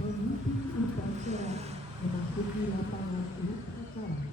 Pemimpin upacara memasuki lapangan upacara.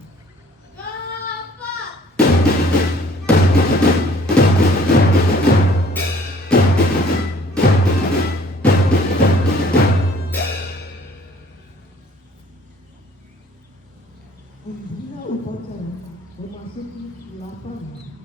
Pembina upacara memasuki lapangan.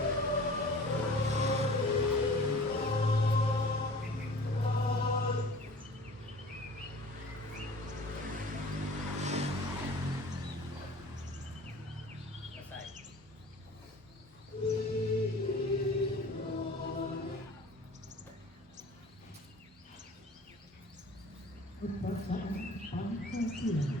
Pancasila.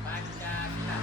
Pancasila.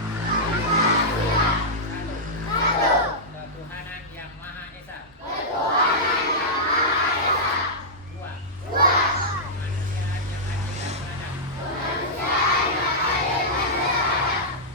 Ketuhanan Yang Maha Esa. Dua. Kemanusiaan yang adil dan beradab.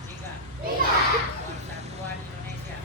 Tiga. Persatuan Indonesia.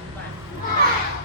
Empat.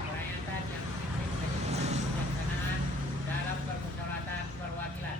Kerakyatan yang dipimpin dengan kebijaksanaan dalam permusyawaratan perwakilan.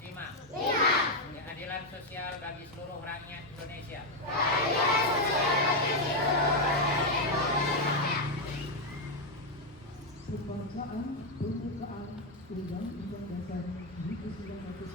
Lima. Keadilan sosial bagi seluruh rakyat Indonesia. Pembacaan pembukaan Undang-Undang Dasar 1945.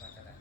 Bacakan.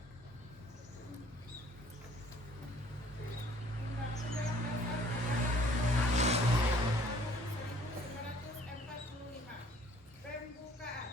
Pembukaan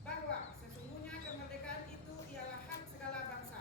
bahwa sesungguhnya kemerdekaan itu ialah hak segala bangsa,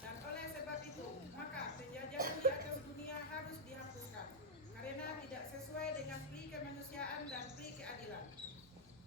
dan oleh sebab itu maka penjajahan di atas dunia harus dihapuskan karena tidak sesuai dengan pri kemanusiaan dan pri keadilan.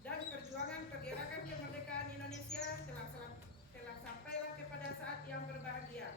Dan perjuangan pergerakan kemerdekaan Indonesia telah sampailah kepada saat yang berbahagia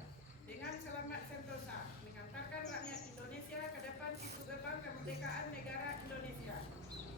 dengan selamat sentosa mengantarkan rakyat Indonesia ke depan pintu gerbang kemerdekaan negara Indonesia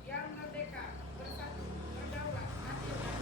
yang merdeka, bersatu, berdaulat, adil dan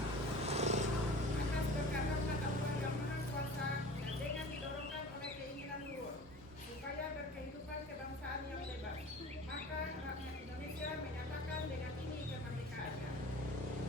atas berkat rahmat Allah yang Maha Kuasa dan dengan didorongkan oleh keinginan luhur supaya berkehidupan kebangsaan yang bebas, maka rakyat Indonesia menyatakan dengan ini kemerdekaannya.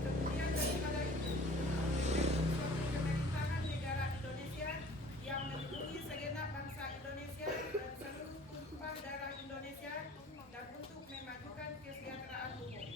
Kemudian daripada itu, suatu pemerintahan negara Indonesia yang melindungi segenap bangsa Indonesia dan seluruh tumpah darah Indonesia dan untuk memajukan kesejahteraan umum,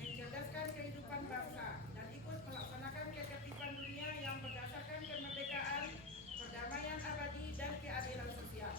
mencerdaskan kehidupan bangsa dan ikut melaksanakan ketertiban dunia yang berdasarkan kemerdekaan, perdamaian abadi dan keadilan sosial.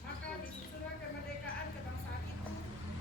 Maka disusunlah kemerdekaan kebangsaan itu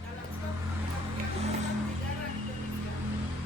dalam suatu kesatuan negara Indonesia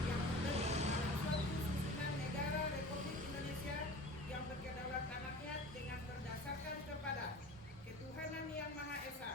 yang terdiri dalam suatu susunan negara Republik Indonesia yang berkedaulatan rakyat dengan berdasarkan kepada ketuhanan yang Maha Esa,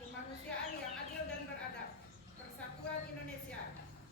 kemanusiaan yang adil dan beradab, persatuan Indonesia,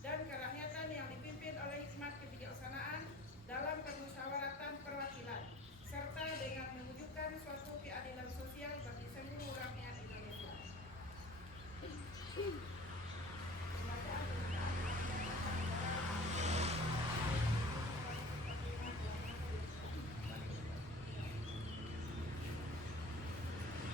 dan kerakyatan yang dipimpin oleh hikmat kebijaksanaan dalam permusyawaratan perwakilan, serta dengan mewujudkan suatu keadilan sosial bagi seluruh rakyat Indonesia.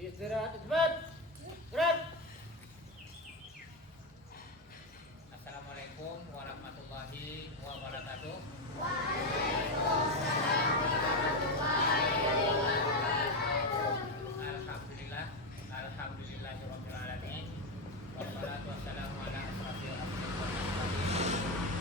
Istirahat cepat. Gerak. Assalamualaikum warahmatullahi wabarakatuh. Alhamdulillah, alhamdulillahirabbil alamin. Wassalatu wassalamu ala asyrofil anbiya'i wal mursalin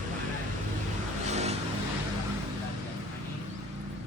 wa ala alihi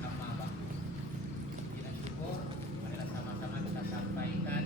amma ba'du. Kita syukur marilah sama-sama kita sampaikan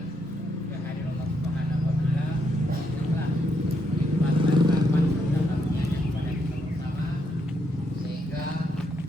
kehadiran Allah Subhanahu wa taala setelah melimpahkan rahmat dan karunia-Nya kepada kita bersama sehingga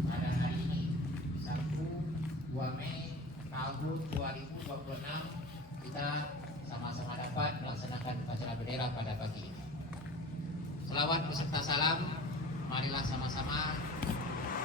pada hari ini Sabtu 2 Mei tahun 2026 kita sama-sama dapat melaksanakan upacara bendera pada pagi ini. Selawat beserta salam marilah sama-sama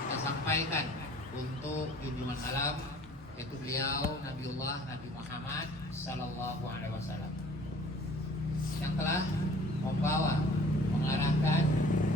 kita sampaikan untuk junjungan alam yaitu beliau Nabi Muhammad Sallallahu Alaihi Wasallam yang telah membawa, mengarahkan,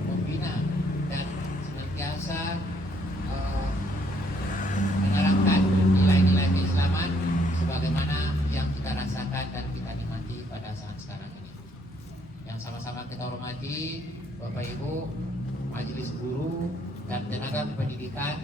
membina dan senantiasa menerapkan nilai-nilai keislaman sebagaimana yang kita rasakan dan kita nikmati pada saat sekarang ini. Yang sama-sama kita hormati Bapak Ibu, Majelis Guru dan tenaga pendidikan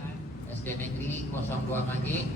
SD Negeri 02 Maging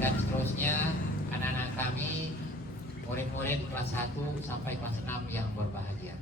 dan seterusnya anak-anak kami, murid-murid kelas 1 sampai kelas 6 yang berbahagia.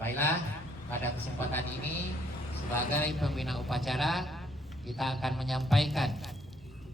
Baiklah, pada kesempatan ini sebagai pembina upacara kita akan menyampaikan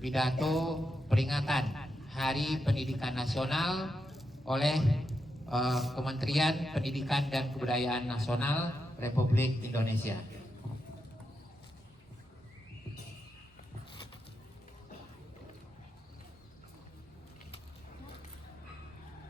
pidato peringatan Hari Pendidikan Nasional oleh Kementerian Pendidikan dan Kebudayaan Nasional Republik Indonesia.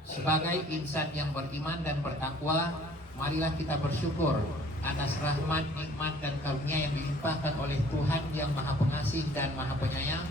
Sebagai insan yang beriman dan bertakwa, marilah kita bersyukur atas rahmat, nikmat, dan karunia yang dilimpahkan oleh Tuhan yang Maha Pengasih dan Maha Penyayang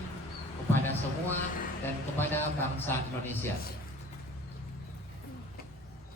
kepada semua dan kepada bangsa Indonesia.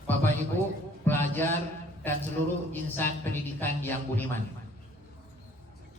Bapak Ibu, pelajar, dan seluruh insan pendidikan yang budiman,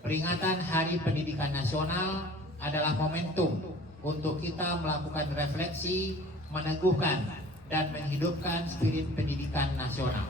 peringatan Hari Pendidikan Nasional adalah momentum untuk kita melakukan refleksi, meneguhkan, dan menghidupkan spirit pendidikan nasional.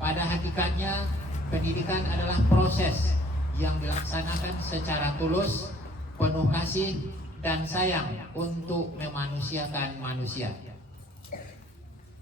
Pada hakikatnya, pendidikan adalah proses yang dilaksanakan secara tulus, penuh kasih, dan sayang untuk memanusiakan manusia.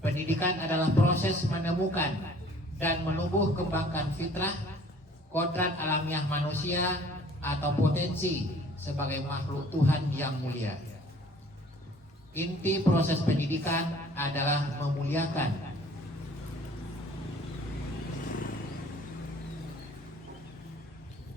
Pendidikan adalah proses menemukan dan menumbuh kembangkan fitrah, kodrat alamiah manusia, atau potensi sebagai makhluk Tuhan yang mulia. Inti proses pendidikan adalah memuliakan.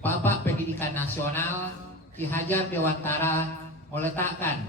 Bapak Pendidikan Nasional Ki Hajar Dewantara meletakkan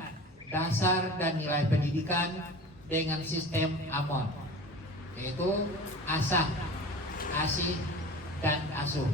dasar dan nilai pendidikan dengan sistem AMON, yaitu asah, asih, dan asuh.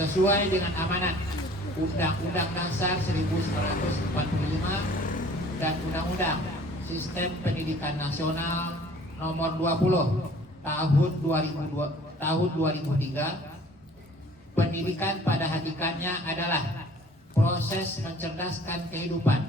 Sesuai dengan amanat Undang-Undang Dasar 1945 dan Undang-Undang Sistem Pendidikan Nasional Nomor 20 Tahun 2003, pendidikan pada hakikatnya adalah proses mencerdaskan kehidupan,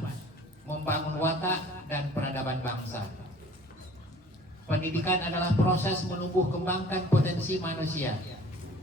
membangun watak dan peradaban bangsa. Pendidikan adalah proses menumbuh kembangkan potensi manusia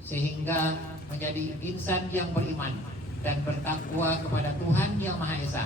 sehingga menjadi insan yang beriman dan bertakwa kepada Tuhan Yang Maha Esa,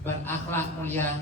berakhlak mulia,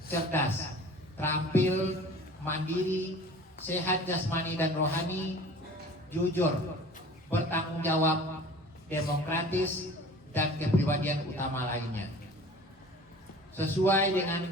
cerdas, terampil, mandiri, sehat jasmani dan rohani, jujur, bertanggung jawab, demokratis, dan kepribadian utama lainnya. Sesuai dengan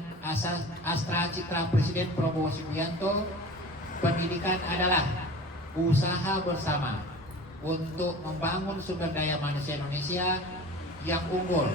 astra citra Presiden Prabowo Subianto, pendidikan adalah usaha bersama untuk membangun sumber daya manusia Indonesia yang unggul,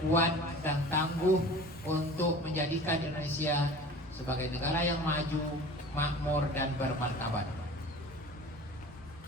kuat, dan tangguh untuk menjadikan Indonesia sebagai negara yang maju, makmur, dan bermartabat.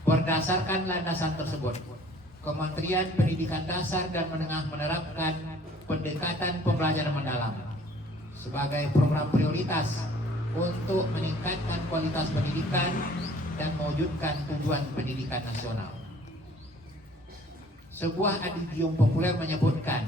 Berdasarkan landasan tersebut, Kementerian Pendidikan Dasar dan Menengah menerapkan pendekatan pembelajaran mendalam sebagai program prioritas untuk meningkatkan kualitas pendidikan dan mewujudkan tujuan pendidikan nasional. Sebuah adigium populer menyebutkan,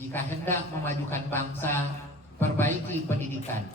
jika hendak memajukan bangsa, perbaiki pendidikan.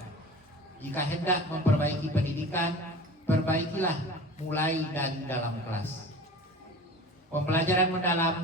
Jika hendak memperbaiki pendidikan, perbaikilah mulai dari dalam kelas. Pembelajaran mendalam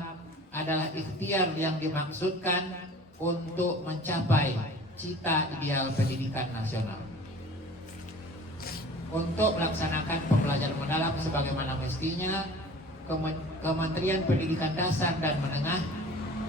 adalah ikhtiar yang dimaksudkan untuk mencapai cita ideal pendidikan nasional. Untuk melaksanakan pembelajaran mendalam sebagaimana mestinya, Kementerian Pendidikan Dasar dan Menengah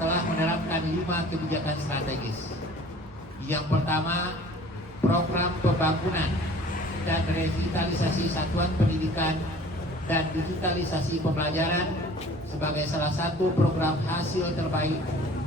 telah menerapkan 5 kebijakan strategis. Yang pertama, program pembangunan dan revitalisasi satuan pendidikan dan digitalisasi pembelajaran sebagai salah satu program hasil terbaik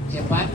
cepat.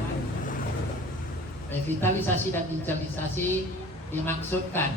Revitalisasi dan digitalisasi dimaksudkan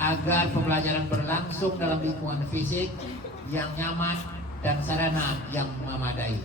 agar pembelajaran berlangsung dalam lingkungan fisik yang nyaman dan sarana yang memadai.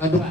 Kedua,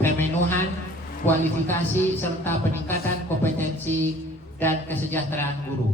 pemenuhan kualifikasi serta peningkatan kompetensi dan kesejahteraan guru.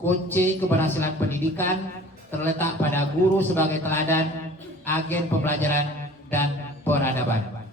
Kunci keberhasilan pendidikan terletak pada guru sebagai teladan, agen pembelajaran, dan peradaban.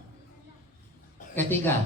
Ketiga,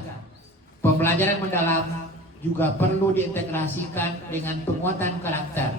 pembelajaran mendalam juga perlu diintegrasikan dengan penguatan karakter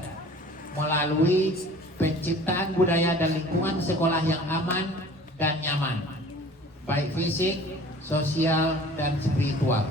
melalui penciptaan budaya dan lingkungan sekolah yang aman, dan nyaman, baik fisik, sosial, dan spiritual.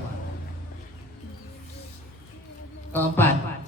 Keempat,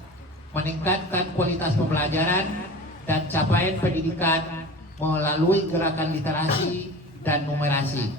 meningkatkan kualitas pembelajaran dan capaian pendidikan melalui gerakan literasi dan numerasi.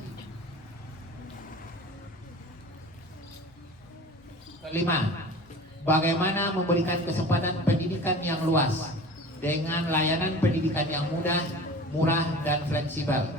Kelima, bagaimana memberikan kesempatan pendidikan yang luas dengan layanan pendidikan yang mudah, murah, dan fleksibel.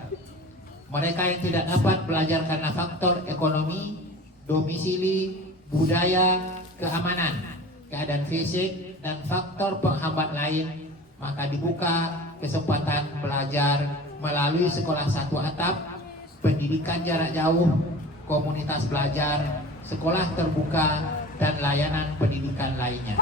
Mereka yang tidak dapat belajar karena faktor ekonomi, domisili, budaya, keamanan, keadaan fisik, dan faktor penghambat lain, maka dibuka kesempatan belajar melalui sekolah satu atap, pendidikan jarak jauh, komunitas belajar, sekolah terbuka, dan layanan pendidikan lainnya.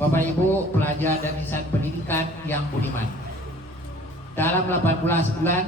Bapak Ibu pelajar dan insan pendidikan yang budiman, dalam 18 bulan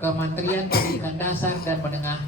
Kementerian Pendidikan Dasar dan Menengah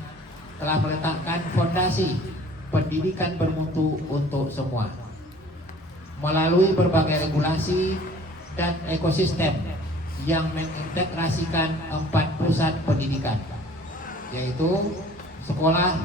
telah meletakkan fondasi pendidikan bermutu untuk semua melalui berbagai regulasi dan ekosistem yang mengintegrasikan 4 pusat pendidikan, yaitu sekolah,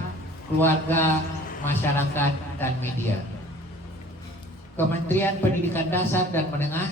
keluarga, masyarakat, dan media. Kementerian Pendidikan Dasar dan Menengah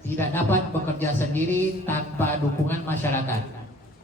tidak dapat bekerja sendiri tanpa dukungan masyarakat,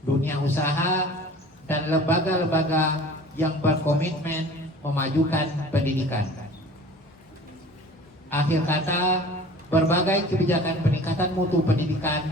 dunia usaha, dan lembaga-lembaga yang berkomitmen memajukan pendidikan. Akhir kata, berbagai kebijakan peningkatan mutu pendidikan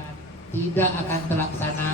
tidak akan terlaksana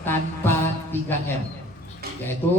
tanpa 3M, yaitu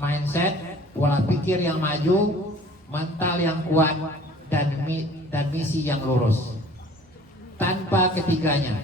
mindset, pola pikir yang maju, mental yang kuat, dan misi yang lurus. Tanpa ketiganya,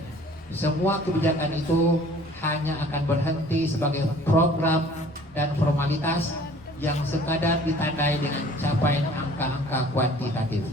semua kebijakan itu hanya akan berhenti sebagai program dan formalitas yang sekadar ditandai dengan capaian angka-angka kuantitatif.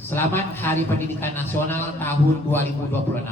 Selamat Hari Pendidikan Nasional tahun 2026.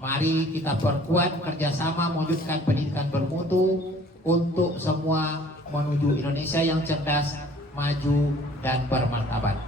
Mari kita perkuat kerjasama mewujudkan pendidikan bermutu untuk semua menuju Indonesia yang cerdas, maju, dan bermartabat.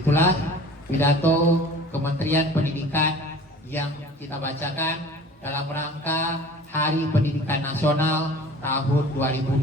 Itulah pidato Kementerian Pendidikan yang kita bacakan dalam rangka Hari Pendidikan Nasional tahun 2026.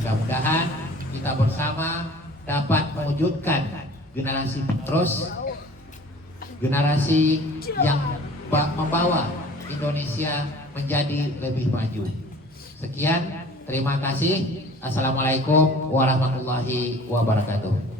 Mudah-mudahan kita bersama dapat mewujudkan generasi penerus, generasi yang membawa Indonesia menjadi lebih maju. Sekian, terima kasih. Assalamualaikum warahmatullahi wabarakatuh.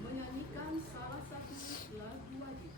Menyanyikan salah satu lagu wajib.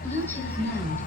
Bluetooth mode.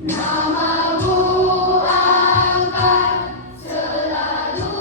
Namamu angkat selalu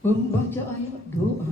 Membaca ayat doa.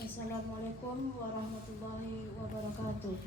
Assalamualaikum warahmatullahi wabarakatuh.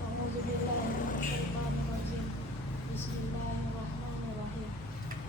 A'udzubillahiminasyaitonirrajim. Bismillahirrahmanirrahim.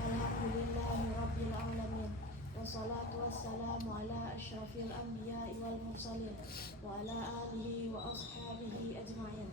Alhamdulillahirabbil alamin. Wassalatu wassalamu ala asyrafil anbiya'i wal mursalin wa ala alihi wa ashabihi ajma'in.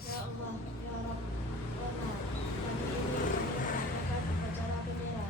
Ya Allah, ya Rabb, Rabbana, kami ini melaksanakan upacara bendera,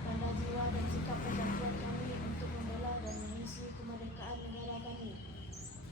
tanda jiwa dan sikap persatuan kami untuk membela dan mengisi kemerdekaan negara kami.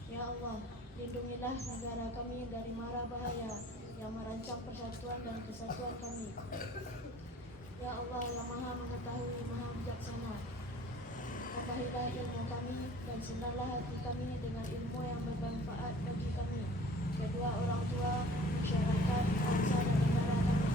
Ya Allah, lindungilah negara kami dari mara bahaya yang merancang persatuan dan kesatuan kami. Ya Allah yang maha mengetahui, maha bijaksana, tambahilah ilmu kami dan senanglah hati kami dengan ilmu yang bermanfaat bagi kami, kedua orang tua, masyarakat, bangsa dan negara kami.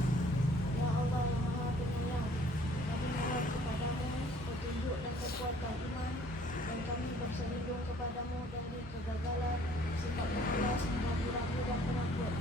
Ya Allah yang maha penyayang, kami mohon kepadamu petunjuk dan kekuatan iman, dan kami berselindung kepadamu dari kegagalan, sikap pemalas, ragu-ragu dan penakut.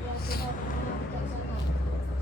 Ya Tuhan yang maha bijaksana,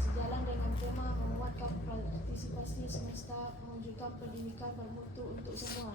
sejalan dengan tema menguatkan partisipasi semesta, mewujudkan pendidikan bermutu untuk semua,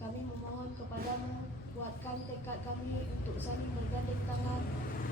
kami memohon kepadamu, kuatkan tekad kami untuk saling bergandeng tangan,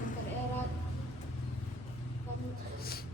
mempererat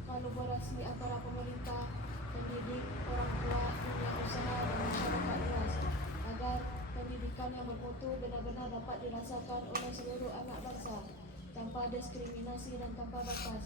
kolaborasi antara pemerintah, pendidik, orang tua, dunia usaha dan masyarakat luas, agar pendidikan yang bermutu benar-benar dapat dirasakan oleh seluruh anak bangsa, tanpa diskriminasi dan tanpa batas.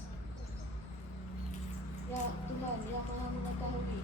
Ya Tuhan yang maha mengetahui,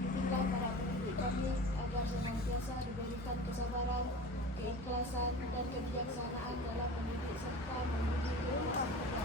bimbinglah para pendidik kami agar senantiasa diberikan kesabaran, keikhlasan dan kebijaksanaan dalam mendidik serta mendidik lulusan kerja.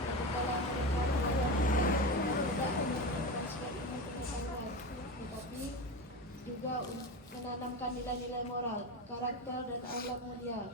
Kepala mereka yang tidak menginginkan sebab ini pengetahuan, tetapi juga menanamkan nilai-nilai moral, karakter dan akhlak mulia.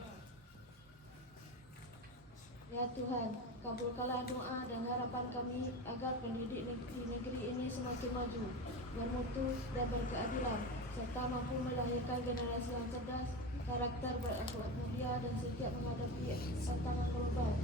Ya Tuhan, kabulkanlah doa dan harapan kami agar pendidik di negeri ini semakin maju, bermutu dan berkeadilan, serta mampu melahirkan generasi yang cerdas, karakter berakhlak mulia dan siap menghadapi tantangan global.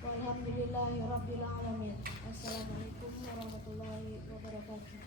Walhamdulillahirabbil alamin. Assalamualaikum warahmatullahi wabarakatuh.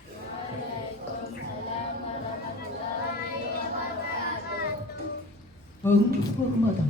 Penghormatan.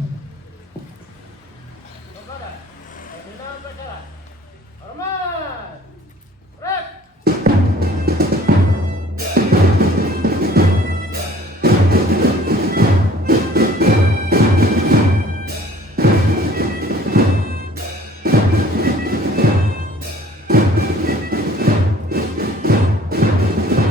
Hormat. Rep.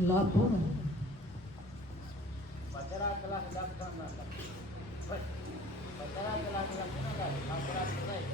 Laporan. Upacara telah dilaksanakan. Baik. Upacara telah dilaksanakan. Laporan selesai.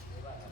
Silakan.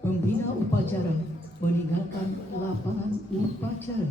Pembina upacara meninggalkan lapangan upacara.